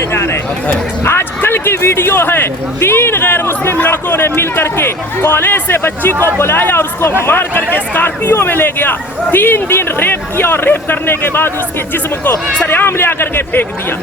مارے جا رہے ہیں۔ آج کل کی ویڈیو ہے، 3 غیر مسلم لڑکوں نے مل کر کے کالج سے بچی کو بلایا اور اس کو مار کر کے اسکارپیو میں لے گیا، 3 دن ریپ کیا اور ریپ کرنے کے بعد اس کے جسم کو سریعام لے کر کے پھینک دیا۔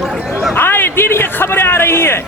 آئے دن یہ خبریں آ رہی ہیں۔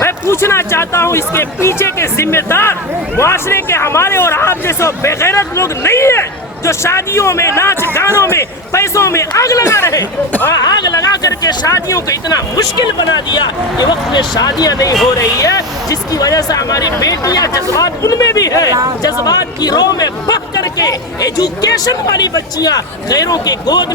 میں پوچھنا چاہتا ہوں اس کے پیچھے کے ذمہ دار معاشرے کے ہمارے اور آپ جیسے بے غیرت لوگ نہیں ہیں جو شادیوں میں ناچ گانوں میں پیسوں میں آگ لگا رہے اور آگ لگا کر کے شادیوں کو اتنا مشکل بنا دیا کہ وقت میں شادیاں نہیں ہو رہی ہے، جس کی وجہ سے ہماری بیٹیاں جذبات ان میں بھی ہے، جذبات کی رو میں بہ کر کے ایجوکیشن والی بچیاں غیروں کے گود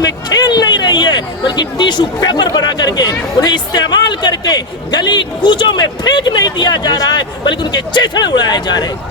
میں کھیل نہیں رہی ہے بلکہ ٹیشو پیپر بنا کر کے انہیں استعمال کر کے گلی کوچوں میں پھینک نہیں دیا جا رہا ہے بلکہ ان کے چیتھڑے اڑائے جا رہے ہیں۔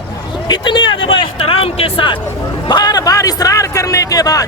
اتنے ادب و احترام کے ساتھ بار بار اصرار کرنے کے بعد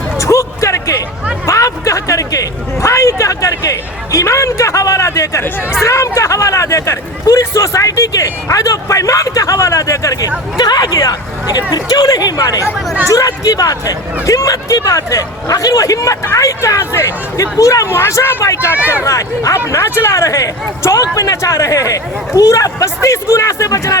جھک کر کے باپ کہہ کر کے بھائی کہہ کر کے ایمان کا حوالہ دے کر اسلام کا حوالہ دے کر پوری سوسائٹی کے عہد و پیمان کا حوالہ دے کر کے کہا گیا، لیکن پھر کیوں نہیں مانے؟ جرأت کی بات ہے، ہمت کی بات ہے۔ آخر وہ ہمت آئی کہاں سے کہ پورا معاشرہ بائیکاٹ کر رہا ہے، آپ ناچ لا رہے ہیں، چوک پہ نچا رہے ہیں، پورا بستی اس گناہ سے بچنا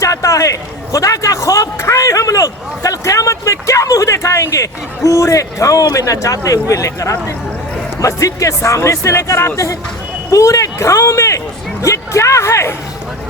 چاہتا ہے۔ خدا کا خوف کھائیں ہم لوگ، کل قیامت میں کیا منہ دکھائیں گے؟ پورے گاؤں میں نچاتے ہوئے لے کر آتے ہیں، مسجد کے سامنے سے لے کر آتے ہیں، پورے گاؤں میں۔ یہ کیا ہے؟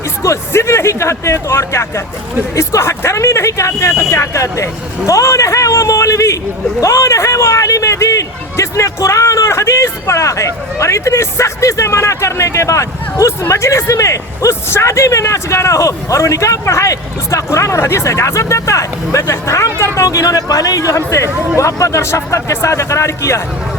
اس کو ضد نہیں کہتے ہیں تو اور کیا کہتے ہیں؟ اس کو ہٹ دھرمی نہیں کہتے ہیں تو کیا کہتے ہیں؟ کون ہے وہ مولوی، کون ہے وہ عالم دین جس نے قرآن اور حدیث پڑھا ہے اور اتنی سختی سے منع کرنے کے بعد اس مجلس میں اس شادی میں ناچ گانا ہو اور وہ نکاح پڑھائے، اس کا قرآن اور حدیث اجازت دیتا ہے؟ میں تو احترام کرتا ہوں کہ انہوں نے پہلے ہی جو ہم سے محبت اور شفقت کے ساتھ اقرار کیا ہے۔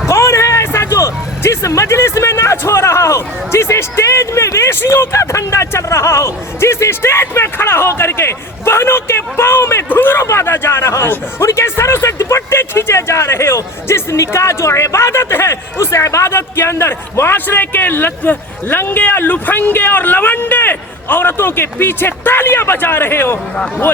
کون ہے ایسا جو جس مجلس میں ناچ ہو رہا ہو، جس اسٹیج میں ویشیوں کا دھندا چل رہا ہو، جس اسٹیج میں کھڑا ہو کر کے بہنوں کے پاؤں میں گھنگرو باندھا جا رہا ہو، ان کے سروں سے دوپٹے کھینچے جا رہے ہو، جس نکاح جو عبادت ہے اس عبادت کے اندر معاشرے کے لنگے لفنگے اور لونڈے عورتوں کے پیچھے تالیاں بجا رہے ہو، وہ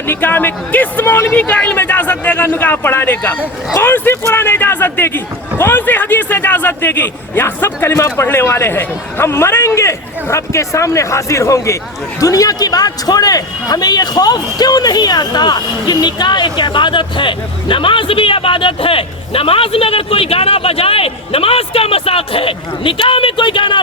نکاح میں کس مولوی کا علم اجازت دے گا نکاح پڑھانے کا؟ کون سی قرآن اجازت دے گی؟ کون سی حدیث اجازت دے گی؟ یہاں سب کلمہ پڑھنے والے ہیں، ہم مریں گے رب کے سامنے حاضر ہوں گے۔ دنیا کی بات چھوڑے، ہمیں یہ خوف کیوں نہیں آتا کہ نکاح ایک عبادت ہے، نماز بھی عبادت ہے، نماز میں اگر کوئی گانا بجائے نماز کا مذاق ہے، نکاح میں کوئی گانا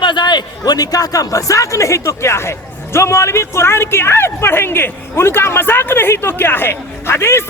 بجائے وہ نکاح کا مذاق نہیں تو کیا ہے؟ جو مولوی قرآن کی آیت پڑھیں گے ان کا مذاق نہیں تو کیا ہے؟ حدیث